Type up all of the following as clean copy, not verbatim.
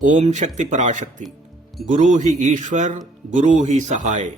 ओम शक्ति पराशक्ति, गुरु ही ईश्वर, गुरु ही सहाय।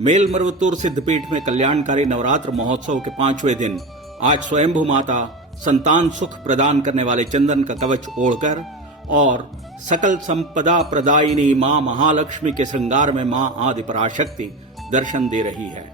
मेलमरुवत्तूर सिद्धपीठ में कल्याणकारी नवरात्र महोत्सव के 5वें दिन आज स्वयंभू माता संतान सुख प्रदान करने वाले चंदन का कवच ओढ़कर और सकल संपदा प्रदायिनी मां महालक्ष्मी के श्रृंगार में मां आदि पराशक्ति दर्शन दे रही है।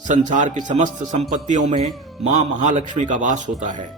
संसार की समस्त संपत्तियों में मां महालक्ष्मी का वास होता है।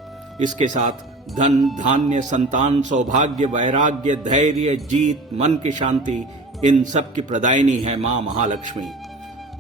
इसके साथ धन, धान्य, संतान, सौभाग्य, वैराग्य, धैर्य, जीत, मन की शांति, इन सब की प्रदायिनी है मां महालक्ष्मी।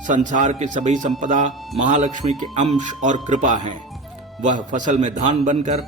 संसार की सभी संपदा महालक्ष्मी के अंश और कृपा हैं। वह फसल में धान बनकर,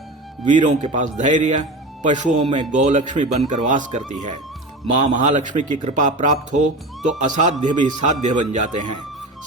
वीरों के पास धैर्य, पशुओं में गौलक्ष्मी बनकर वास करती है। मां महालक्ष्मी की कृपा प्राप्त हो तो असाध्य भी साध्य बन जाते हैं।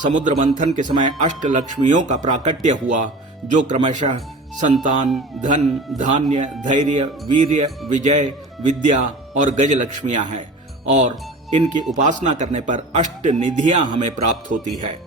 समुद्र मंथन के समय अष्ट लक्ष्मियों का प्राकट्य हुआ, जो क्रमशः संतान, धन, धान्य, धैर्य, वीर्य, विजय, विद्या और गज लक्ष्मियां हैं और इनकी उपासना करने पर अष्ट निधियां हमें प्राप्त होती है।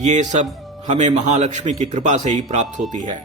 ये सब हमें महालक्ष्मी की कृपा से ही प्राप्त होती है।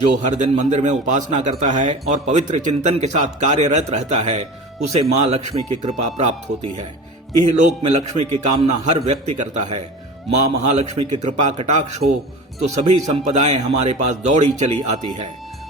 जो हर दिन मंदिर में उपासना करता है और पवित्र चिंतन के साथ कार्यरत रहता है, उसे मां लक्ष्मी की कृपा प्राप्त होती है। इह लोक में लक्ष्मी की कामना हर व्यक्ति करता है। मां महालक्ष्मी की कृपा कटाक्ष हो तो सभी संपदाएं हमारे पास दौड़ी चली आती है।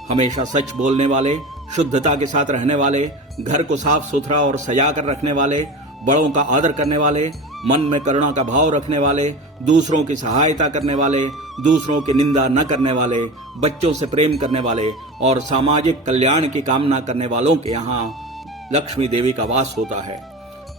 हमेशा सच बोलने वाले, शुद्धता के साथ रहने वाले, घर को साफ सुथरा और सजा कर रखने वाले, बड़ों का आदर करने वाले, मन में करुणा का भाव रखने वाले, दूसरों की सहायता करने वाले, दूसरों की निंदा न करने वाले, बच्चों से प्रेम करने वाले और सामाजिक कल्याण की कामना करने वालों के यहाँ लक्ष्मी देवी का वास होता है।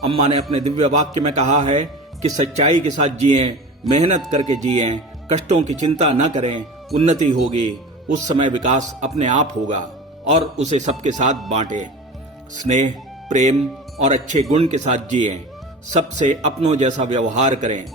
अम्मा ने अपने दिव्य वाक्य में कहा है कि सच्चाई के साथ जिएं, मेहनत करके जिएं, कष्टों की चिंता न करें, उन्नति होगी, उस समय विकास अपने आप होगा और उसे सबके साथ बांटें। स्नेह, प्रेम और अच्छे गुण के साथ जिएं, सबसे अपनों जैसा व्यवहार करें,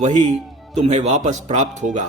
वही तुम्हें वापस प्राप्त होगा।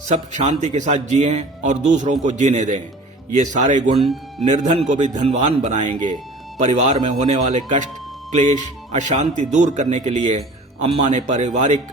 सब शांति के साथ जिएं और दूसरों को जीने दें। ये सारे गुण निर्धन को भी धनवान बनाएंगे। परिवार में होने वाले कष्ट, क्लेश, अशांति दूर करने के लिए अम्मा ने पारिवारिक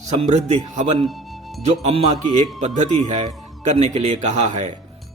समृद्धि हवन, जो अम्मा की एक पद्धति है, करने के लिए कहा है।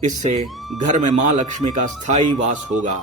इससे घर में मां लक्ष्मी का स्थायी वास होगा।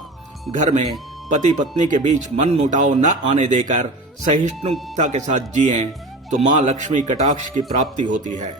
घर में पति पत्नी के बीच मन मुटाव न आने देकर सहिष्णुता के साथ जिएं तो मां लक्ष्मी कटाक्ष की प्राप्ति होती है।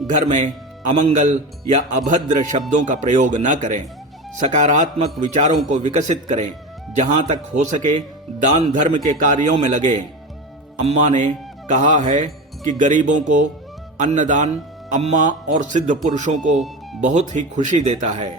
घर में अमंगल या अभद्र शब्दों का प्रयोग न करें। सकारात्मक विचारों को विकसित करें। जहां तक हो सके दान धर्म के कार्यों में लगे। अम्मा ने कहा है कि गरीबों को अन्नदान अम्मा और सिद्ध पुरुषों को बहुत ही खुशी देता है।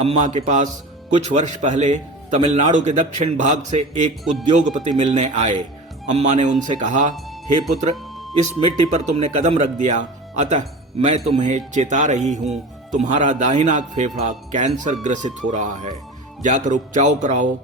अम्मा के पास कुछ वर्ष पहले तमिलनाडु के दक्षिण भाग से एक उद्योगपति मिलने आए। अम्मा ने उनसे कहा, हे पुत्र, इस मिट्टी पर तुमने कदम रख दिया, अतः मैं तुम्हें चेता रही हूँ, तुम्हारा दाहिना फेफड़ा कैंसर ग्रसित हो रहा है, जाकर उपचार कराओ,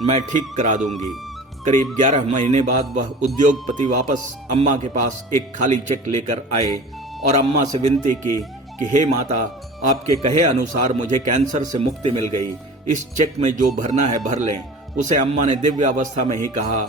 मैं ठीक करा दूंगी। करीब 11 महीने बाद वह उद्योगपति वापस अम्मा के पास एक खाली चेक लेकर आए और अम्मा से विनती की कि हे माता, आपके कहे अनुसार मुझे कैंसर से मुक्ति मिल गई। इस चेक में जो भरना है भर लें। उसे अम्मा ने दिव्य अवस्था में ही कहा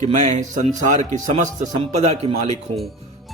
कि मैं संसार की समस्त संपदा की मालिक हूँ,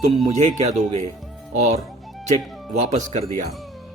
तुम मुझे क्या दोगे, और चेक वापस कर दिया।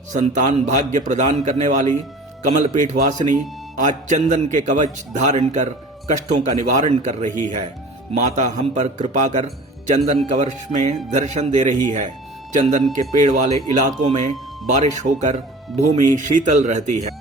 संतान भाग्य प्रदान करने वाली कमलपीठ वासिनी आज चंदन के कवच धारण कर कष्टों का निवारण कर रही है। माता हम पर कृपा कर चंदन कवच में दर्शन दे रही है। चंदन के पेड़ वाले इलाकों में बारिश होकर भूमि शीतल रहती है।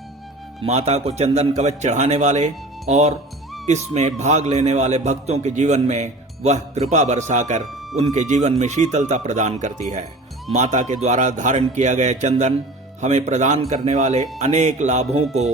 माता को चंदन कवच चढ़ाने वाले और इसमें भाग लेने वाले भक्तों के जीवन में वह कृपा बरसाकर उनके जीवन में शीतलता प्रदान करती है। माता के द्वारा धारण किया गया चंदन हमें प्रदान करने वाले अनेक लाभों को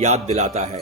याद दिलाता है।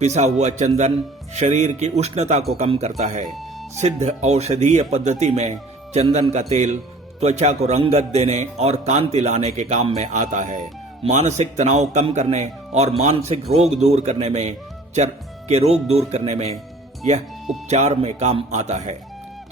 पिसा हुआ चंदन शरीर की उष्णता को कम करता है। सिद्ध औषधीय पद्धति में चंदन का तेल त्वचा को रंगत देने और कांति लाने के काम में आता है। मानसिक तनाव कम करने और मानसिक रोग दूर करने में, चर के रोग दूर करने में यह उपचार में काम आता है।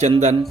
चंदन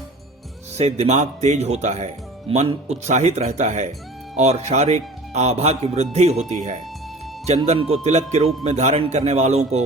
से दिमाग तेज होता है, मन उत्साहित रहता है और शारीरिक आभा की वृद्धि होती है। चंदन को तिलक के रूप में धारण करने वालों को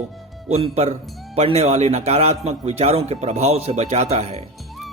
उन पर पड़ने वाले नकारात्मक विचारों के प्रभाव से बचाता है।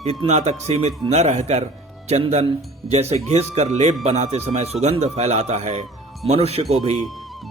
इतना तक सीमित न रहकर चंदन जैसे घिस कर लेप बनाते समय सुगंध फैलाता है, मनुष्य को भी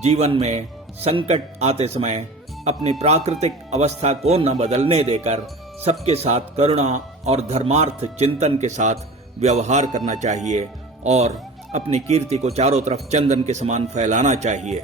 जीवन में संकट आते समय अपनी प्राकृतिक अवस्था को न बदलने देकर सबके साथ करुणा और धर्मार्थ चिंतन के साथ व्यवहार करना चाहिए और अपनी कीर्ति को चारों तरफ चंदन के समान फैलाना चाहिए।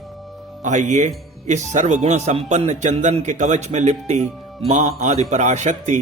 आइए इस सर्वगुण संपन्न चंदन के कवच में लिपटी मां आदि पराशक्ति,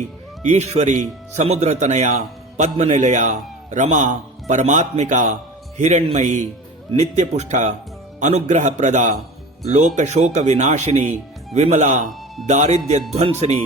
ईश्वरी, समुद्र तनया, पद्मनिलया, रमा, परमात्मिका, हिरण्मयी, नित्य पुष्टा, अनुग्रह प्रदा, लोक शोक विनाशिनी, विमला, दारिद्र्य ध्वंसनी,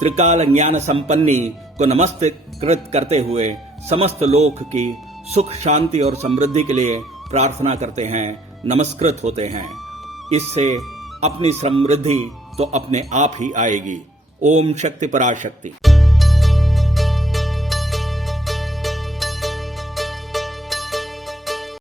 त्रिकाल ज्ञान संपन्नी को नमस्कृत करते हुए समस्त लोक की सुख शांति और समृद्धि के लिए प्रार्थना करते हैं, नमस्कृत होते हैं। इससे अपनी समृद्धि तो अपने आप ही आएगी। ओम शक्ति पराशक्ति।